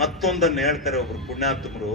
ಮತ್ತೊಂದನ್ನು ಹೇಳ್ತಾರೆ ಒಬ್ರು ಪುಣ್ಯಾತ್ಮರು.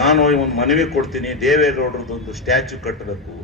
ನಾನು ಒಂದು ಮನವಿ ಕೊಡ್ತೀನಿ, ದೇವೇಗೌಡರದೊಂದು ಸ್ಟ್ಯಾಚ್ಯೂ ಕಟ್ಟಬೇಕು.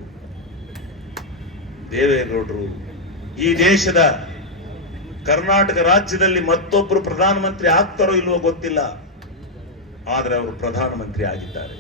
ದೇವೇಗೌಡರು ಈ ದೇಶದ ಕರ್ನಾಟಕ ರಾಜ್ಯದಲ್ಲಿ ಮತ್ತೊಬ್ರು ಪ್ರಧಾನಮಂತ್ರಿ ಆಗ್ತಾರೋ ಇಲ್ವೋ ಗೊತ್ತಿಲ್ಲ, ಆದ್ರೆ ಅವರು ಪ್ರಧಾನಮಂತ್ರಿ ಆಗಿದ್ದಾರೆ,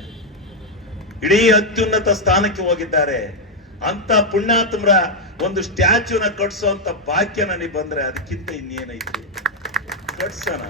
ಇಡೀ ಅತ್ಯುನ್ನತ ಸ್ಥಾನಕ್ಕೆ ಹೋಗಿದ್ದಾರೆ. ಅಂತ ಪುಣ್ಯಾತ್ಮರ ಒಂದು ಸ್ಟ್ಯಾಚ್ಯೂನ ಕಟ್ಸೋಂತ ಭಾಗ್ಯ ನನಗೆ ಬಂದ್ರೆ ಅದಕ್ಕಿಂತ ಇನ್ನೇನೈತಿ, ಕಟ್ಸೋಣ.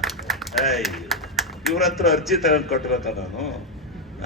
ಇವ್ರ ಹತ್ರ ಅರ್ಜಿ ತಗೊಂಡು ಕಟ್ಟಬೇಕ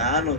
ನಾನು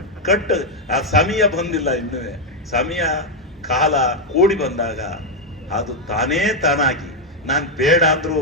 ಆ ಸಮಯ ಬಂದಿಲ್ಲ, ಇನ್ನೂ ಸಮಯ ಕಾಲ ಕೂಡಿ ಬಂದಾಗ ಅದು ತಾನೇ ತಾನಾಗಿ, ನಾನು ಬೇಡ ಅಂದ್ರೂ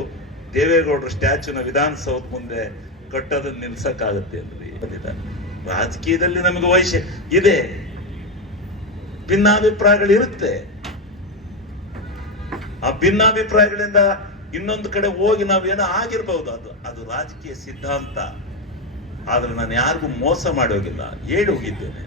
ದೇವೇಗೌಡರ ಸ್ಟ್ಯಾಚ್ಯೂನ ವಿಧಾನಸೌಧ ಮುಂದೆ ಕಟ್ಟೋದನ್ನ ನಿಲ್ಸಕ್ಕಾಗತ್ತೆ ಅಂದ್ರೆ ರಾಜಕೀಯದಲ್ಲಿ ನಮಗೆ ವೈಶ್ಯ ಇದೆ, ಭಿನ್ನಾಭಿಪ್ರಾಯಗಳು ಇರುತ್ತೆ. ಆ ಭಿನ್ನಾಭಿಪ್ರಾಯಗಳಿಂದ ಇನ್ನೊಂದು ಕಡೆ ಹೋಗಿ ನಾವೇನೋ ಆಗಿರ್ಬಹುದು, ಅದು ರಾಜಕೀಯ ಸಿದ್ಧಾಂತ. ಆದ್ರೆ ನಾನು ಯಾರಿಗೂ ಮೋಸ ಮಾಡಿ ಹೋಗಿಲ್ಲ, ಹೇಳಿ ಹೋಗಿದ್ದೇನೆ.